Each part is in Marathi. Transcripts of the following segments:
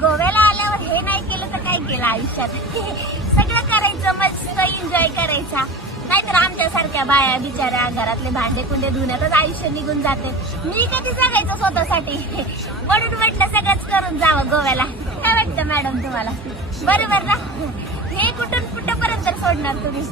गोव्याला आल्यावर हे नाही केलं तर काय केलं आयुष्यात. सगळं करायचं, मस्त एन्जॉय करायचा. नाहीतर आमच्यासारख्या बाया बिचाऱ्या घरातले भांडे कुंडे धुण्यातच आयुष्य निघून जाते. मी कधी जगायचं स्वतःसाठी. म्हणून म्हटलं सगळंच करून जावं गोव्याला. काय वाटतं मॅडम तुम्हाला? बरोबर ना? हे कुठून कुठपर्यंत सोडणार तुम्ही?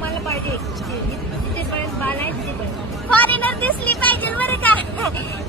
मला पाहिजे तिथेपर्यंत बाल आहे तिथेपर्यंत. फॉरेनर दिसली पाहिजे बरं का.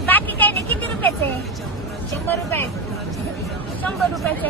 बाकी काही नाही. किती रुपयाचे? 100 रुपये. 100 रुपयाचे.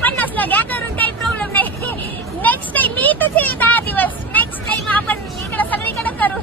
50 ला घ्या करून, काही प्रॉब्लेम नाही. नेक्स्ट टाइम मी इथंच येईल 10 दिवस. नेक्स्ट टाइम आपण इकडे सगळीकडे करू.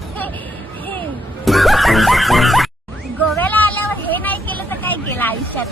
गोव्याला आल्यावर हे नाही केलं तर काय केलं आयुष्यात.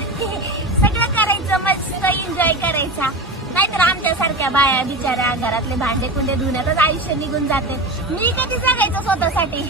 सगळं करायचं, मस्त एन्जॉय करायचा. नाहीतर आमच्यासारख्या बाया बिचाऱ्या घरातले भांडे कुंडे धुण्यातच आयुष्य निघून जाते. मी कधी जगायचं स्वतःसाठी.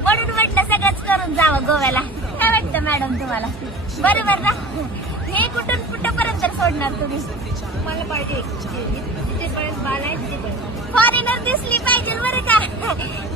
म्हणून म्हटलं सगळंच करून जावं गोव्याला. काय वाटतं मॅडम तुम्हाला? बरोबर ना? हे कुठून कुठपर्यंत सोडणार तुम्ही? मला पाहिजे तिथेपर्यंत बाल आहे तिथेपर्यंत. फॉरेनर दिसली पाहिजे बरं का.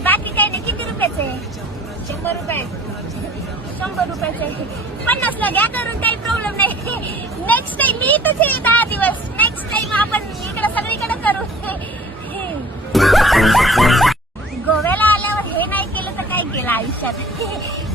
बाकी काही नाही. किती रुपयाचे? 100 रुपये. 100 रुपयाचे. 50 ला घ्या करून, काही प्रॉब्लेम नाही. नेक्स्ट टाइम मी इथंच येईल 10 दिवस. नेक्स्ट टाइम आपण इकडे सगळीकडे करू. गोव्याला आल्यावर हे नाही केलं तर काय केलं आयुष्यात.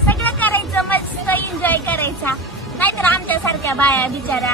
सगळं करायचं, मस्त एन्जॉय करायचा. नाहीतर आमच्यासारख्या बाया बिचाऱ्या